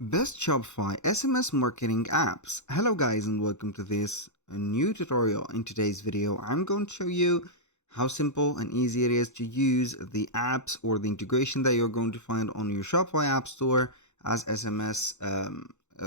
Best Shopify SMS Marketing Apps. Hello guys and welcome to this new tutorial. In today's video, I'm going to show you how simple and easy it is to use the apps or the integration that you're going to find on your Shopify App Store as SMS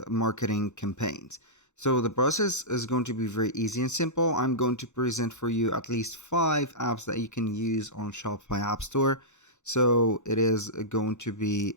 marketing campaigns. So the process is going to be very easy and simple. I'm going to present for you at least 5 apps that you can use on Shopify App Store. So it is going to be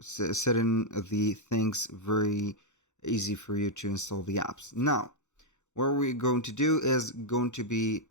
setting the things very easy for you to install the apps. Now, what we're going to do is going to be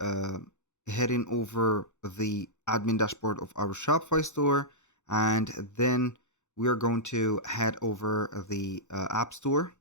heading over the admin dashboard of our Shopify store, and then we are going to head over the App Store,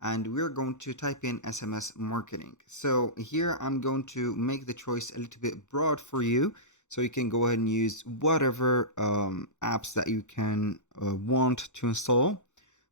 and we're going to type in SMS marketing. So here I'm going to make the choice a little bit broad for you, so you can go ahead and use whatever apps that you can want to install.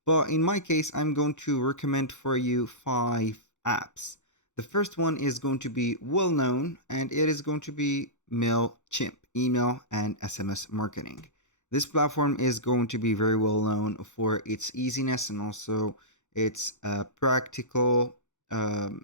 But in my case, I'm going to recommend for you 5 apps. The first one is going to be well known, and it is going to be MailChimp, email and SMS marketing. This platform is going to be very well known for its easiness and also its practical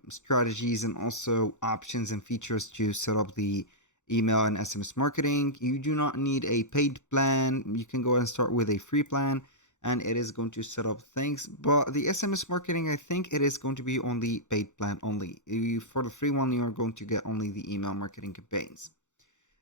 strategies and also options and features to set up the email and SMS marketing. You do not need a paid plan. You can go ahead and start with a free plan, and it is going to set up things. But the SMS marketing, I think it is going to be on the paid plan only. For the free one, you are going to get only the email marketing campaigns.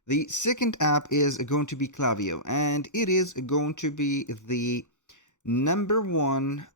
The second app is going to be Klaviyo, and it is going to be the number one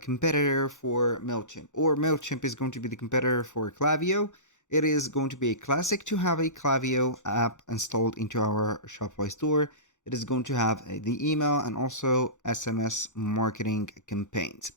competitor for MailChimp, or MailChimp is going to be the competitor for Klaviyo. It is going to be a classic to have a Klaviyo app installed into our Shopify store. It is going to have the email and also SMS marketing campaigns.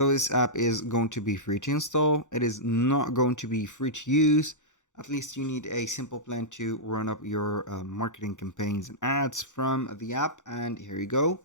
So this app is going to be free to install. It is not going to be free to use. At least you need a simple plan to run up your marketing campaigns and ads from the app. And here you go.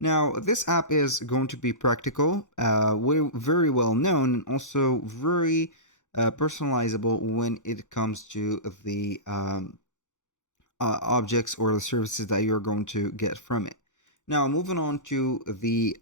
Now, this app is going to be practical, very well known, and also very personalizable when it comes to the objects or the services that you're going to get from it. Now, moving on to the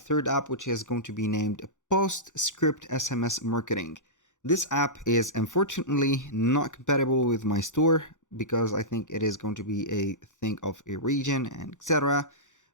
third app, which is going to be named PostScript SMS Marketing. This app is unfortunately not compatible with my store because I think it is going to be a thing of a region and etc.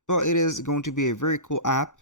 But it is going to be a very cool app.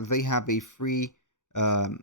They have a free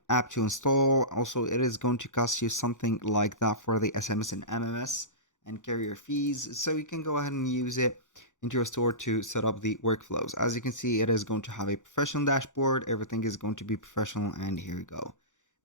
app to install. Also, it is going to cost you something like that for the SMS and MMS and carrier fees, so you can go ahead and use it into your store to set up the workflows. As you can see, it is going to have a professional dashboard. Everything is going to be professional, and here you go.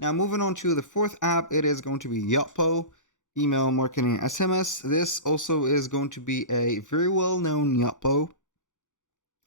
Now, moving on to the fourth app, it is going to be Yotpo, email marketing SMS. This also is going to be a very well-known Yotpo,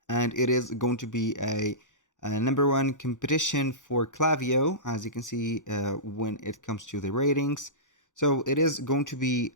and it is going to be a number one competition for Klaviyo, as you can see when it comes to the ratings. So it is going to be,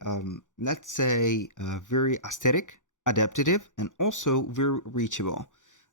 let's say, very aesthetic, adaptive, and also very reachable.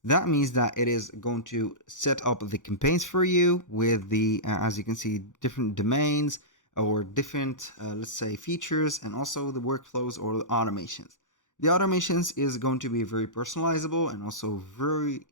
That means that it is going to set up the campaigns for you with the, as you can see, different domains or different, let's say, features, and also the workflows or the automations. The automations is going to be very personalizable and also very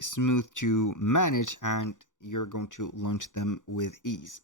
smooth to manage, and you're going to launch them with ease.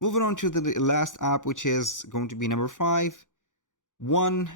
Moving on to the last app, which is going to be number 5.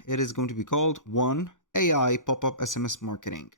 It is going to be called One AI Pop-up SMS Marketing.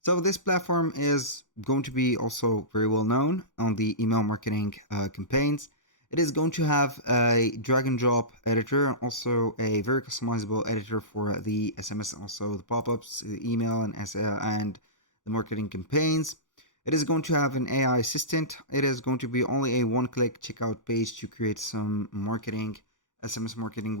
So this platform is going to be also very well known on the email marketing campaigns. It is going to have a drag and drop editor and also a very customizable editor for the SMS, also the pop-ups, the email and the marketing campaigns. It is going to have an AI assistant. It is going to be only a one-click checkout page to create some marketing, SMS marketing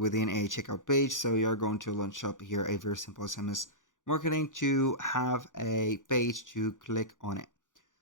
within a checkout page. So you're going to launch up here a very simple SMS marketing to have a page to click on it.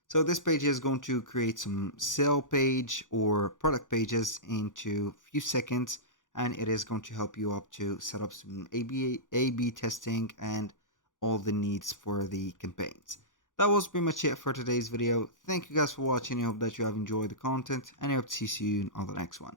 So this page is going to create some sale page or product pages into a few seconds, and it is going to help you up to set up some A/B testing and all the needs for the campaigns. That was pretty much it for today's video. Thank you guys for watching. I hope that you have enjoyed the content, and I hope to see you soon on the next one.